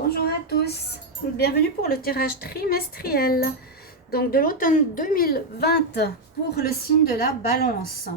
Bonjour à tous, bienvenue pour le tirage trimestriel donc de l'automne 2020 pour le signe de la Balance.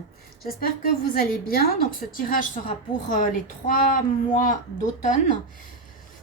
J'espère que vous allez bien. Donc ce tirage sera pour les 3 mois d'automne.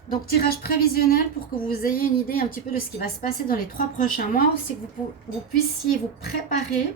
Donc tirage prévisionnel pour que vous ayez une idée un petit peu de ce qui va se passer dans les 3 prochains mois, aussi que vous puissiez vous préparer.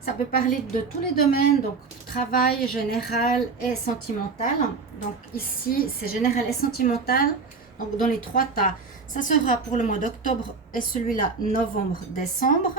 Ça peut parler de tous les domaines, donc travail, général et sentimental. Donc ici, c'est général et sentimental. Donc dans les 3 tas, ça sera pour le mois d'octobre et celui-là novembre, décembre.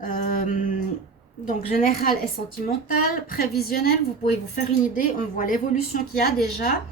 Donc général et sentimental, prévisionnel, vous pouvez vous faire une idée. On voit l'évolution qu'il y a déjà.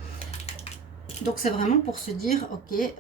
Donc c'est vraiment pour se dire, ok,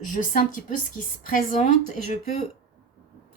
je sais un petit peu ce qui se présente et je peux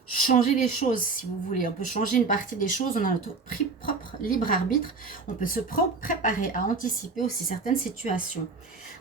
changer les choses si vous voulez. On peut changer une partie des choses, on a notre propre libre arbitre. On peut se préparer à anticiper aussi certaines situations.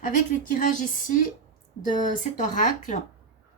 Avec les tirages ici de cet oracle,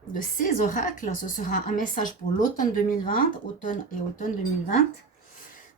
de ces oracles, ce sera un message pour l'automne 2020, automne et automne 2020.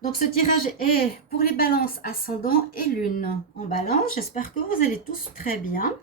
Donc ce tirage est pour les balances ascendant et lune en balance. J'espère que vous allez tous très bien.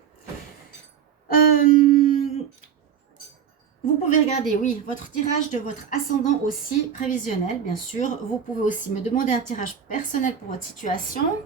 Vous pouvez regarder, oui, votre tirage de votre ascendant aussi prévisionnel, bien sûr. Vous pouvez aussi me demander un tirage personnel pour votre situation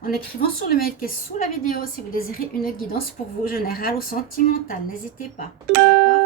en écrivant sur le mail qui est sous la vidéo si vous désirez une guidance pour vous, générale ou sentimentale. N'hésitez pas. D'accord?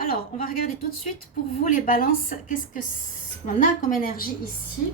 Alors, on va regarder tout de suite pour vous les balances. Qu'est-ce qu'on a comme énergie ici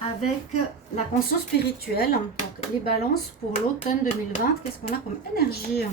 avec la conscience spirituelle? Donc, les balances pour l'automne 2020, qu'est-ce qu'on a comme énergie?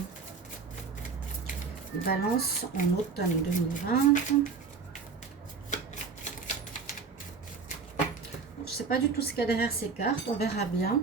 Les balances en automne 2020. Je ne sais pas du tout ce qu'il y a derrière ces cartes, on verra bien.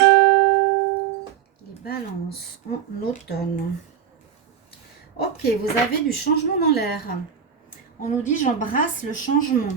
Les balances en automne. Ok, vous avez du changement dans l'air. On nous dit j'embrasse le changement.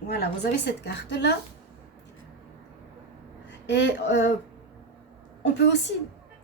Voilà, vous avez cette carte-là. Et on peut aussi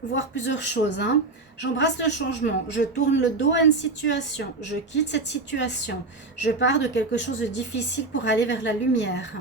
voir plusieurs choses. Hein. J'embrasse le changement, je tourne le dos à une situation, je quitte cette situation, je pars de quelque chose de difficile pour aller vers la lumière.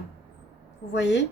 Vous voyez?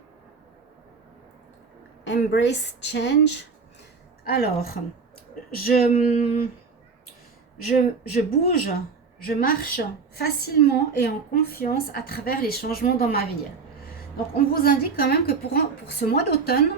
Embrace change. Alors, je bouge, je marche facilement et en confiance à travers les changements dans ma vie. Donc, on vous indique quand même que pour ce mois d'automne,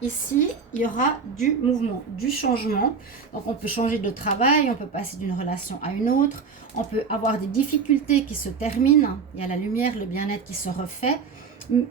ici, il y aura du mouvement, du changement. Donc, on peut changer de travail, on peut passer d'une relation à une autre. On peut avoir des difficultés qui se terminent. Il y a la lumière, le bien-être qui se refait.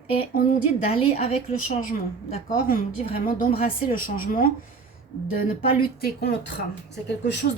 Et on nous dit d'aller avec le changement, d'accord? On nous dit vraiment d'embrasser le changement, de ne pas lutter contre. C'est quelque chose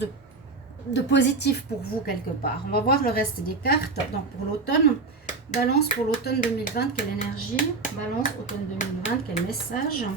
de positif pour vous quelque part. On va voir le reste des cartes. Donc, pour l'automne, Balance pour l'automne 2020, quelle énergie? Balance automne 2020, quel message?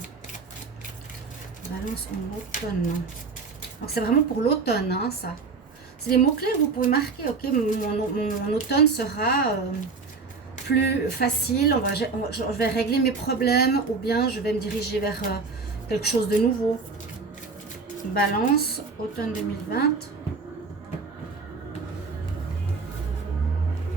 Balance en automne. Donc c'est vraiment pour l'automne, hein, ça. C'est les mots-clés que vous pouvez marquer, ok? Mon automne sera plus facile. Je vais régler mes problèmes ou bien je vais me diriger vers quelque chose de nouveau. Balance, automne 2020.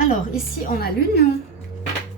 Alors, ici, on a l'union.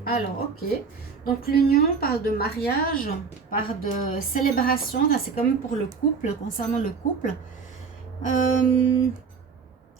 Alors, ok. Donc, l'union parle de mariage, parle de célébration. Là, c'est quand même pour le couple, concernant le couple.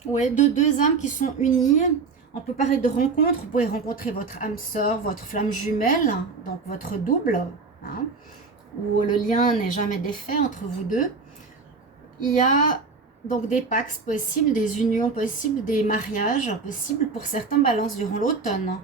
Ouais, de deux âmes qui sont unies. On peut parler de rencontre. Vous pouvez rencontrer votre âme sœur, votre flamme jumelle, donc votre double, hein, où le lien n'est jamais défait entre vous deux. Il y a donc des pactes possibles, des unions possibles, des mariages possibles pour certains balances durant l'automne.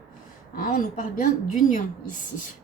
Hein, on nous parle bien d'union ici.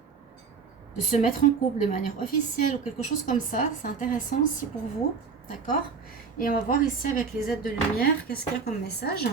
De se mettre en couple de manière officielle ou quelque chose comme ça. C'est intéressant aussi pour vous. D'accord? Et on va voir ici avec les aides de lumière, qu'est-ce qu'il y a comme message?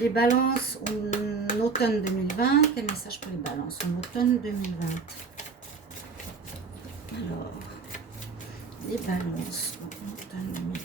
Les balances en automne 2020. Quel message pour les balances en automne 2020? Alors, les balances en automne 2020.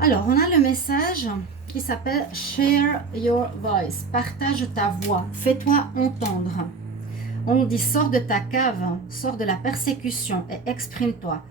Alors, on a le message qui s'appelle « Share your voice ». Partage ta voix, fais-toi entendre. On dit « Sors de ta cave, sors de la persécution et exprime-toi ».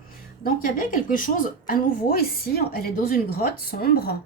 Donc, il y a bien quelque chose à nouveau ici. Elle est dans une grotte sombre.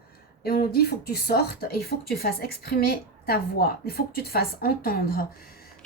et on nous dit il faut que tu sortes et il faut que tu fasses exprimer ta voix, il faut que tu te fasses entendre.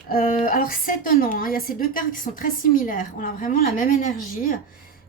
Alors c'est étonnant, hein, il y a ces deux cartes qui sont très similaires, on a vraiment la même énergie.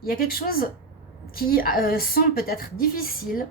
Il y a quelque chose qui semble peut-être difficile,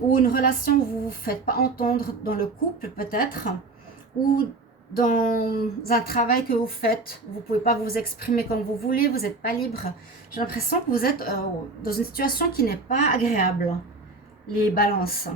ou une relation où vous ne vous faites pas entendre dans le couple peut-être, ou dans un travail que vous faites, vous ne pouvez pas vous exprimer comme vous voulez, vous n'êtes pas libre. J'ai l'impression que vous êtes dans une situation qui n'est pas agréable, les balances.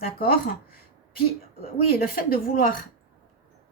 D'accord? Puis, oui, le fait de vouloir,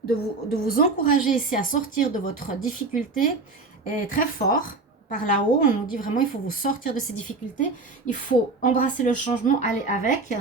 de vous encourager ici à sortir de votre difficulté est très fort. Par là-haut, on nous dit vraiment, il faut vous sortir de ces difficultés. Il faut embrasser le changement, aller avec.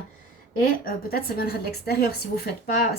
Et peut-être ça viendrait de l'extérieur si vous faites pas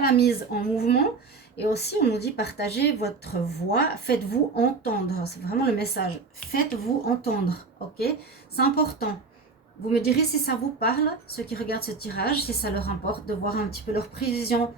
la mise en mouvement. Et aussi, on nous dit partagez votre voix, faites-vous entendre. C'est vraiment le message. Faites-vous entendre, ok? C'est important. Vous me direz si ça vous parle, ceux qui regardent ce tirage, si ça leur importe de voir un petit peu leur prévision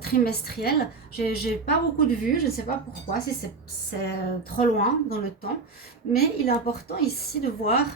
trimestrielle. J'ai pas beaucoup de vues, je ne sais pas pourquoi, si c'est trop loin dans le temps. Mais il est important ici de voir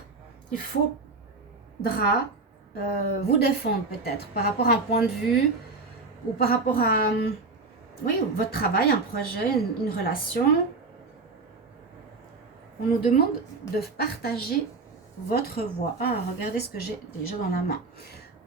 qu'il faudra vous défendre peut-être par rapport à un point de vue ou par rapport à oui, votre travail, un projet, une relation. On nous demande de partager votre voix. Ah, regardez ce que j'ai déjà dans la main.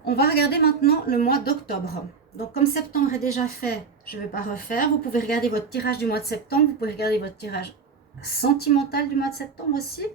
On va regarder maintenant le mois d'octobre. Donc, comme septembre est déjà fait, je ne vais pas refaire. Vous pouvez regarder votre tirage du mois de septembre. Vous pouvez regarder votre tirage sentimental du mois de septembre aussi.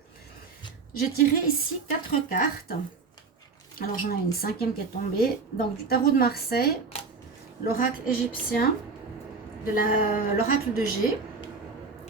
J'ai tiré ici 4 cartes. Alors, j'en ai une 5e qui est tombée. Donc, du tarot de Marseille, l'oracle égyptien, de l'oracle de G,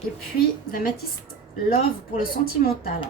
et puis l'améthyste Love pour le sentimental.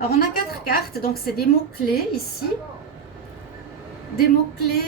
Alors, on a 4 cartes, donc c'est des mots-clés ici. Des mots-clés,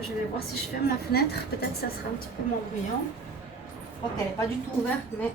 je vais voir si je ferme la fenêtre, peut-être ça sera un petit peu moins bruyant. Je crois qu'elle n'est pas du tout ouverte, mais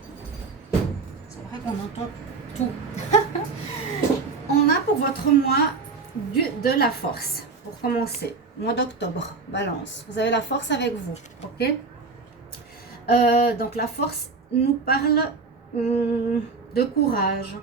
c'est vrai qu'on entend tout. On a pour votre mois de la force, pour commencer. Mois d'octobre, balance. Vous avez la force avec vous, ok? Donc la force nous parle de courage,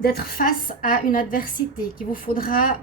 d'être face à une adversité, qu'il vous faudra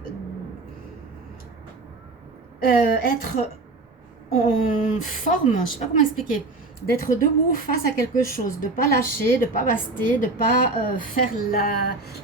être en forme, je ne sais pas comment expliquer, d'être debout face à quelque chose, de ne pas lâcher, de ne pas baster, de ne pas faire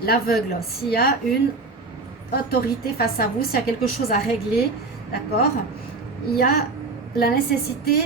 l'aveugle. S'il y a une autorité face à vous, s'il y a quelque chose à régler, d'accord, il y a la nécessité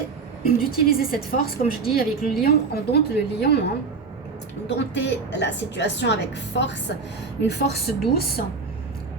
d'utiliser cette force, comme je dis, avec le lion, on dompte le lion, hein, dompter la situation avec force, une force douce.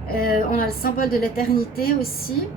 On a le symbole de l'éternité aussi,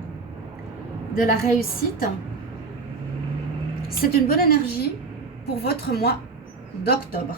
de la réussite. C'est une bonne énergie pour votre mois d'octobre.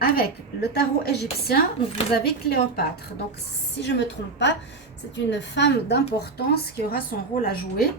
Avec le tarot égyptien, donc vous avez Cléopâtre. Donc si je ne me trompe pas, c'est une femme d'importance qui aura son rôle à jouer.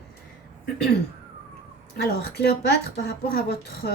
Alors, Cléopâtre par rapport à votre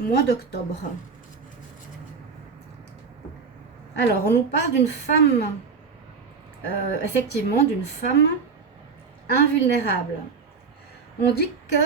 mois d'octobre. Alors, on nous parle d'une femme, effectivement, d'une femme invulnérable. On dit que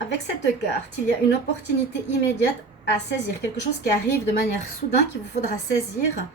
avec cette carte, il y a une opportunité immédiate à saisir, quelque chose qui arrive de manière soudaine, qu'il vous faudra saisir.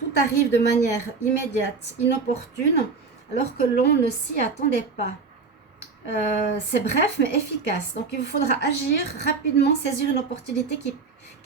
Tout arrive de manière immédiate, inopportune, alors que l'on ne s'y attendait pas. C'est bref mais efficace. Donc il vous faudra agir rapidement, saisir une opportunité qui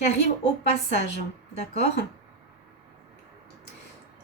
arrive au passage. D'accord?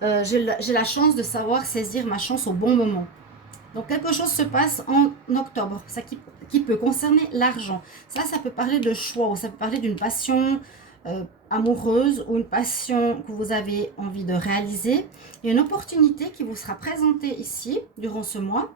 J'ai la chance de savoir saisir ma chance au bon moment. Donc quelque chose se passe en octobre, ça qui peut concerner l'argent. Ça peut parler de choix, ou ça peut parler d'une passion amoureuse ou une passion que vous avez envie de réaliser. Il y a une opportunité qui vous sera présentée ici durant ce mois.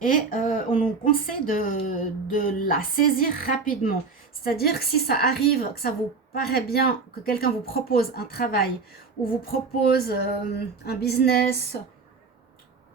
Et on nous conseille de la saisir rapidement. C'est-à-dire que si ça arrive, que ça vous paraît bien, que quelqu'un vous propose un travail ou vous propose un business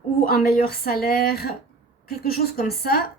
ou un meilleur salaire, quelque chose comme ça,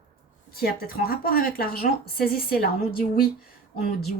qui a peut-être en rapport avec l'argent, saisissez-la. On nous dit oui,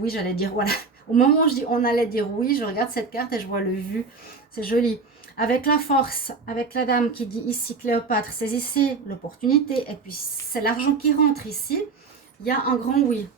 j'allais dire voilà. Au moment où je dis on allait dire oui, je regarde cette carte et je vois le vu. C'est joli. Avec la force, avec la dame qui dit ici Cléopâtre, saisissez l'opportunité. Et puis c'est l'argent qui rentre ici. Il y a un grand oui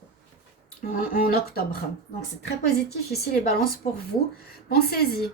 en octobre. Donc c'est très positif ici les balances pour vous. Pensez-y.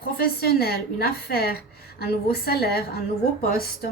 professionnel, une affaire, un nouveau salaire, un nouveau poste.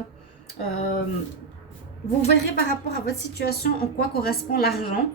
Vous verrez par rapport à votre situation en quoi correspond l'argent,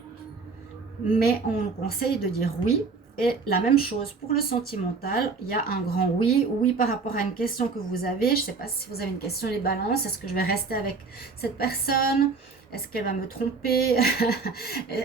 mais on conseille de dire oui. Et la même chose pour le sentimental, il y a un grand oui. Oui par rapport à une question que vous avez. Je ne sais pas si vous avez une question, les balances. Est-ce que je vais rester avec cette personne? Est-ce qu'elle va me tromper?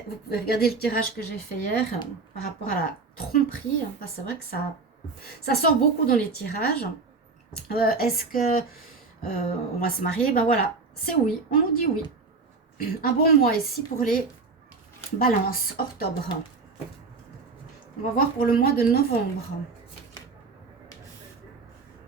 Vous pouvez regarder le tirage que j'ai fait hier par rapport à la tromperie. Enfin, c'est vrai que ça sort beaucoup dans les tirages. Est-ce que on va se marier? Ben voilà, c'est oui. On nous dit oui. Un bon mois ici pour les balances, octobre. On va voir pour le mois de novembre.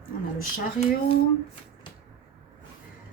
On a le chariot.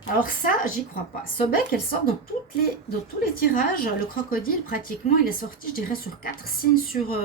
Alors ça, j'y crois pas. Sobek, elle sort dans tous les tirages. Le crocodile, pratiquement, il est sorti, je dirais, sur 4 signes sur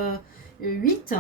8.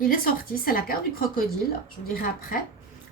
Il est sorti, c'est la carte du crocodile, je vous dirai après.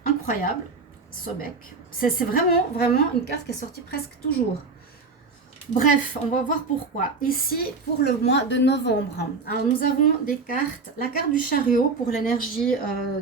Incroyable, Sobek. C'est vraiment, vraiment une carte qui est sortie presque toujours. Bref, on va voir pourquoi. Ici, pour le mois de novembre, alors nous avons des cartes. La carte du chariot pour l'énergie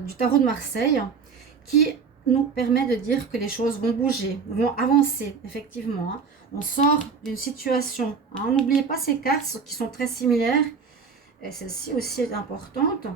du tarot de Marseille, qui nous permet de dire que les choses vont bouger, vont avancer, effectivement. Hein. On sort d'une situation. Hein. N'oubliez pas ces cartes qui sont très similaires. Et celle-ci aussi est importante.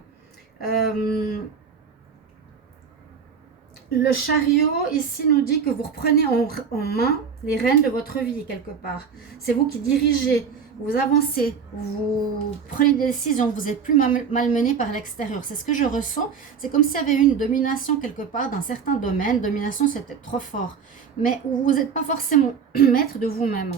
Le chariot, ici, nous dit que vous reprenez en main les rênes de votre vie, quelque part. C'est vous qui dirigez, vous avancez, vous prenez des décisions, vous n'êtes plus malmené par l'extérieur. C'est ce que je ressens. C'est comme s'il y avait eu une domination, quelque part, dans certains domaines. Domination, c'est peut-être trop fort. Mais où vous n'êtes pas forcément maître de vous-même.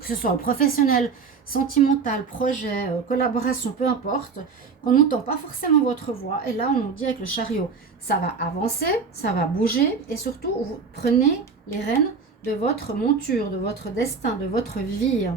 Que ce soit au professionnel, sentimental, projet, collaboration, peu importe, on n'entend pas forcément votre voix. Et là, on nous dit avec le chariot, ça va avancer, ça va bouger. Et surtout, vous prenez les rênes de votre monture, de votre destin, de votre vie.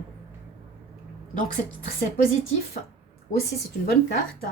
Donc, c'est positif. Aussi, c'est une bonne carte.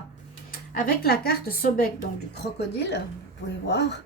Avec la carte Sobek, donc du crocodile, vous pouvez voir.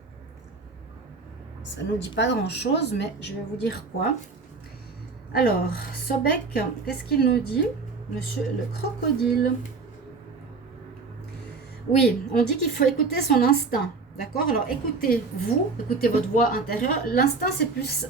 Ça ne nous dit pas grand-chose, mais je vais vous dire quoi. Alors, Sobek, qu'est-ce qu'il nous dit, monsieur le crocodile? Oui, on dit qu'il faut écouter son instinct, d'accord? Alors, écoutez-vous, écoutez votre voix intérieure. L'instinct, c'est plus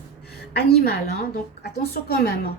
animal, hein, donc attention quand même.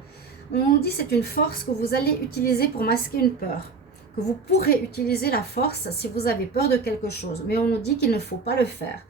On nous dit que c'est une force que vous allez utiliser pour masquer une peur, que vous pourrez utiliser la force si vous avez peur de quelque chose. Mais on nous dit qu'il ne faut pas le faire.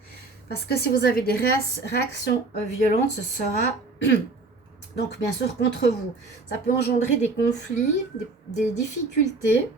Parce que si vous avez des réactions violentes, ce sera... Donc, bien sûr, contre vous. Ça peut engendrer des conflits, des difficultés.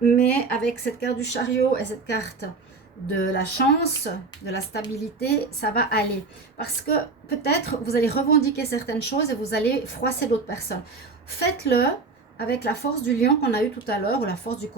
Mais avec cette carte du chariot et cette carte de la chance, de la stabilité, ça va aller. Parce que peut-être vous allez revendiquer certaines choses et vous allez froisser d'autres personnes. Faites-le avec la force du lion qu'on a eu tout à l'heure, ou la force du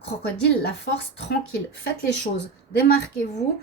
crocodile, la force tranquille. Faites les choses. Démarquez-vous.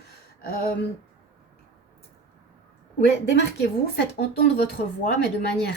Oui, démarquez-vous, faites entendre votre voix, mais de manière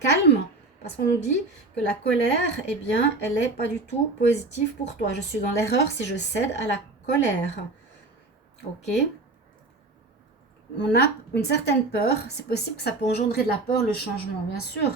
calme, parce qu'on nous dit que la colère, eh bien, elle n'est pas du tout positive pour toi. Je suis dans l'erreur si je cède à la colère. Ok. On a une certaine peur. C'est possible que ça peut engendrer de la peur, le changement, bien sûr.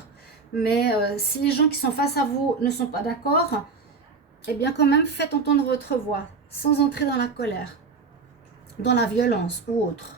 Mais si les gens qui sont face à vous ne sont pas d'accord, eh bien, quand même, faites entendre votre voix, sans entrer dans la colère, dans la violence ou autre.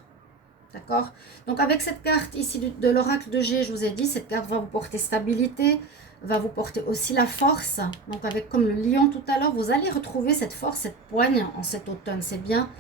D'accord? Donc avec cette carte ici de l'oracle de G, je vous ai dit, cette carte va vous porter stabilité, va vous porter aussi la force. Donc avec comme le lion tout à l'heure, vous allez retrouver cette force, cette poigne en cet automne, c'est bien.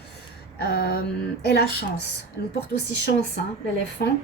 Et la chance. Elle nous porte aussi chance, hein, l'éléphant.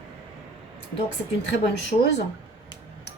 Donc c'est une très bonne chose.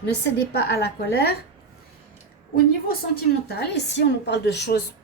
Ne cédez pas à la colère. Au niveau sentimental, ici on nous parle de choses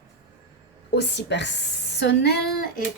aussi personnelles et...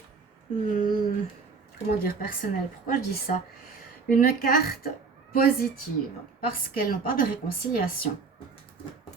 comment dire personnel, pourquoi je dis ça? Une carte positive, parce qu'elle nous parle de réconciliation.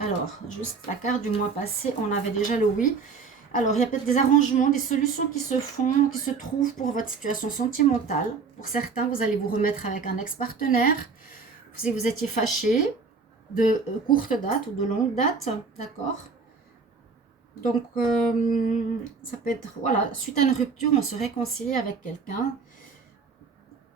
Alors, juste la carte du mois passé, on avait déjà le oui. Alors, il y a peut-être des arrangements, des solutions qui se font, qui se trouvent pour votre situation sentimentale. Pour certains, vous allez vous remettre avec un ex-partenaire. Si vous étiez fâché, de courte date ou de longue date, d'accord? Donc, ça peut être, voilà, suite à une rupture, on se réconcilie avec quelqu'un.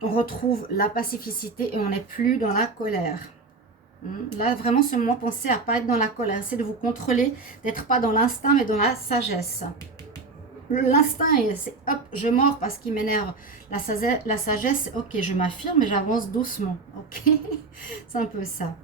On retrouve la pacificité et on n'est plus dans la colère. Là, vraiment, ce mois, pensez à pas être dans la colère. C'est de vous contrôler, d'être pas dans l'instinct, mais dans la sagesse. L'instinct, c'est hop, je mords parce qu'il m'énerve. La sagesse, ok, je m'affirme et j'avance doucement. Ok, c'est un peu ça.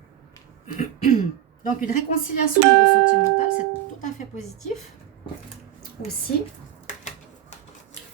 Donc, une réconciliation au niveau sentimental, c'est tout à fait positif aussi.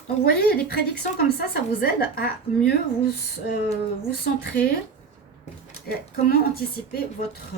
Donc, vous voyez, il y a des prédictions comme ça vous aide à mieux vous centrer. Et comment anticiper votre...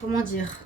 comment dire,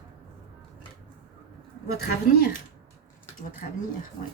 votre avenir. Votre avenir, oui.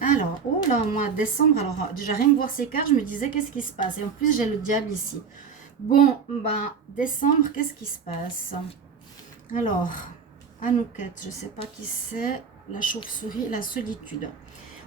Alors, oh là, mois de décembre, alors déjà rien que voir ces cartes, je me disais qu'est-ce qui se passe. Et en plus, j'ai le diable ici. Bon, ben, décembre, qu'est-ce qui se passe? Alors, Anouquette, je ne sais pas qui c'est, la chauve-souris, la solitude.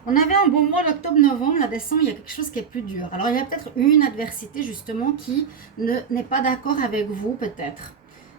On avait un bon mois d'octobre-novembre, la décembre, il y a quelque chose qui est plus dur. Alors, il y a peut-être une adversité, justement, qui n'est pas d'accord avec vous, peut-être.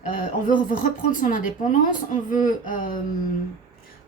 On veut reprendre son indépendance, on veut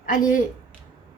aller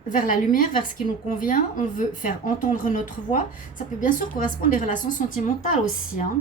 vers la lumière, vers ce qui nous convient, on veut faire entendre notre voix. Ça peut bien sûr correspondre à des relations sentimentales aussi. Hein.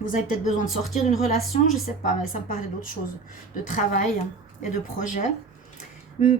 Vous avez peut-être besoin de sortir d'une relation, je ne sais pas, mais ça me parlait d'autre chose, de travail et de projet.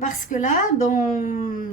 Parce que là, dans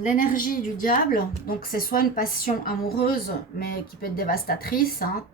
l'énergie du diable, donc c'est soit une passion amoureuse, mais qui peut être dévastatrice, hein,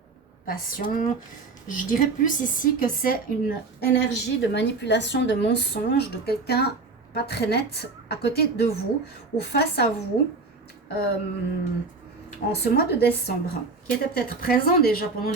passion, je dirais plus ici que c'est une énergie de manipulation, de mensonge, de quelqu'un pas très net à côté de vous ou face à vous en ce mois de décembre, qui était peut-être présent déjà pendant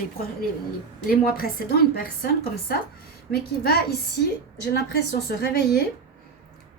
les mois précédents, une personne comme ça, mais qui va ici, j'ai l'impression, se réveiller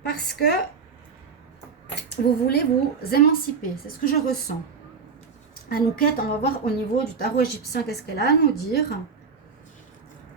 parce que vous voulez vous émanciper. C'est ce que je ressens. Anouquette, on va voir au niveau du tarot égyptien qu'est-ce qu'elle a à nous dire.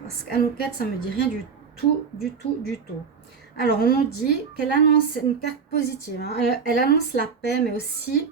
Parce qu'Anouquette, ça ne me dit rien du tout, du tout, du tout. Alors, on nous dit qu'elle annonce une carte positive. Hein. Elle annonce la paix, mais aussi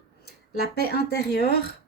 la paix intérieure,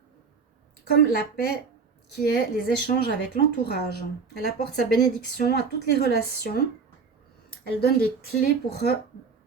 comme la paix qui est les échanges avec l'entourage. Elle apporte sa bénédiction à toutes les relations. Elle donne des clés pour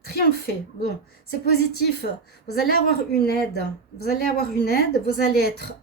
triompher. Bon, c'est positif. Vous allez avoir une aide. Vous allez avoir une aide. Vous allez être,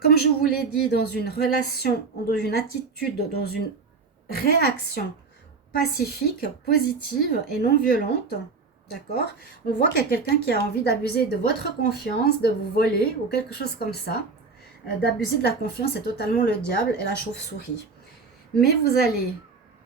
comme je vous l'ai dit, dans une relation, dans une attitude, dans une réaction pacifique, positive et non violente. D'accord? On voit qu'il y a quelqu'un qui a envie d'abuser de votre confiance, de vous voler ou quelque chose comme ça. D'abuser de la confiance, c'est totalement le diable et la chauve-souris. Mais vous allez,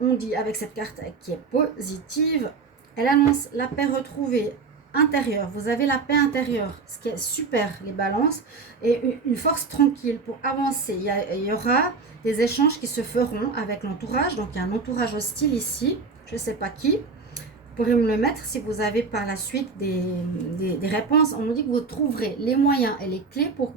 on dit avec cette carte qui est positive, elle annonce la paix retrouvée intérieure. Vous avez la paix intérieure, ce qui est super, les balances, et une force tranquille pour avancer. Il y aura des échanges qui se feront avec l'entourage. Donc, il y a un entourage hostile ici. Je ne sais pas qui. Vous pourrez me le mettre si vous avez par la suite des réponses. On nous dit que vous trouverez les moyens et les clés pour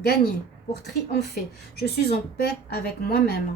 gagner, pour triompher. Je suis en paix avec moi-même.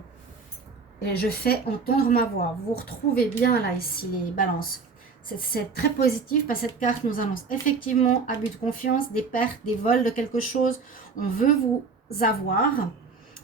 Et je fais entendre ma voix. Vous retrouvez bien là, ici, les balances. C'est très positif parce que cette carte nous annonce effectivement abus de confiance, des pertes, des vols de quelque chose. On veut vous avoir.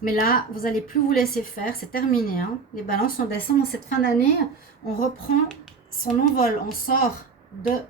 Mais là, vous n'allez plus vous laisser faire. C'est terminé. Hein. Les balances en décembre, en cette fin d'année, on reprend son envol. On sort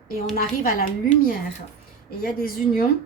et on arrive à la lumière. Et il y a des unions.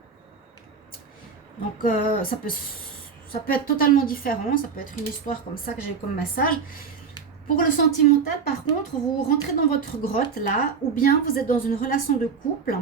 Donc, ça peut être totalement différent. Ça peut être une histoire comme ça que j'ai comme message. Pour le sentimental, par contre, vous rentrez dans votre grotte là, ou bien vous êtes dans une relation de couple.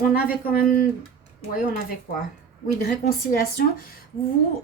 On avait quand même, oui, on avait quoi? Oui, une réconciliation. Vous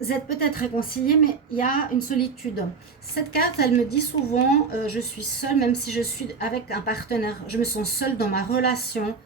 êtes peut-être réconciliés, mais il y a une solitude. Cette carte, elle me dit souvent, je suis seule, même si je suis avec un partenaire. Je me sens seule dans ma relation.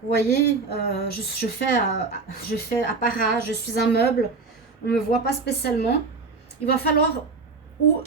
Vous voyez, je fais apparat, je suis un meuble. On ne me voit pas spécialement. Il va falloir ou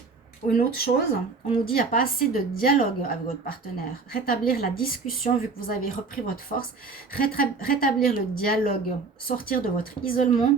une autre chose, on nous dit qu'il n'y a pas assez de dialogue avec votre partenaire. Rétablir la discussion, vu que vous avez repris votre force. Rétablir le dialogue, sortir de votre isolement.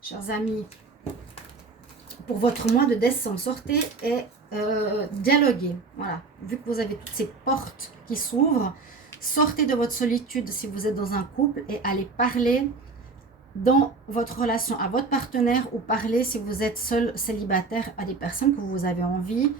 Chers amis, pour votre mois de décembre, sortez et dialoguez. Voilà, vu que vous avez toutes ces portes qui s'ouvrent, sortez de votre solitude si vous êtes dans un couple et allez parler dans votre relation à votre partenaire ou parler si vous êtes seul célibataire à des personnes que vous avez envie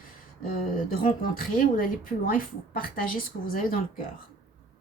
de rencontrer ou d'aller plus loin. Il faut partager ce que vous avez dans le cœur.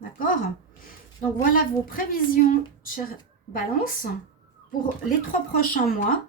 D'accord? Donc voilà vos prévisions, chère Balance, pour les 3 prochains mois.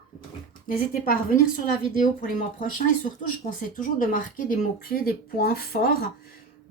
N'hésitez pas à revenir sur la vidéo pour les mois prochains et surtout, je conseille toujours de marquer des mots-clés, des points forts,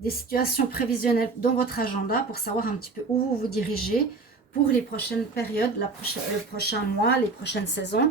des situations prévisionnelles dans votre agenda pour savoir un petit peu où vous vous dirigez pour les prochaines périodes, le prochain mois, les prochaines saisons.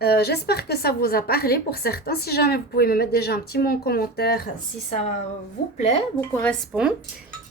J'espère que ça vous a parlé pour certains. Si jamais vous pouvez me mettre déjà un petit mot en commentaire si ça vous plaît, vous correspond.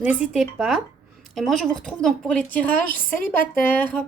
N'hésitez pas. Et moi, je vous retrouve donc pour les tirages célibataires.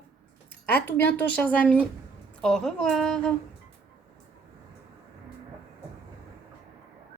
À tout bientôt, chers amis. Au revoir.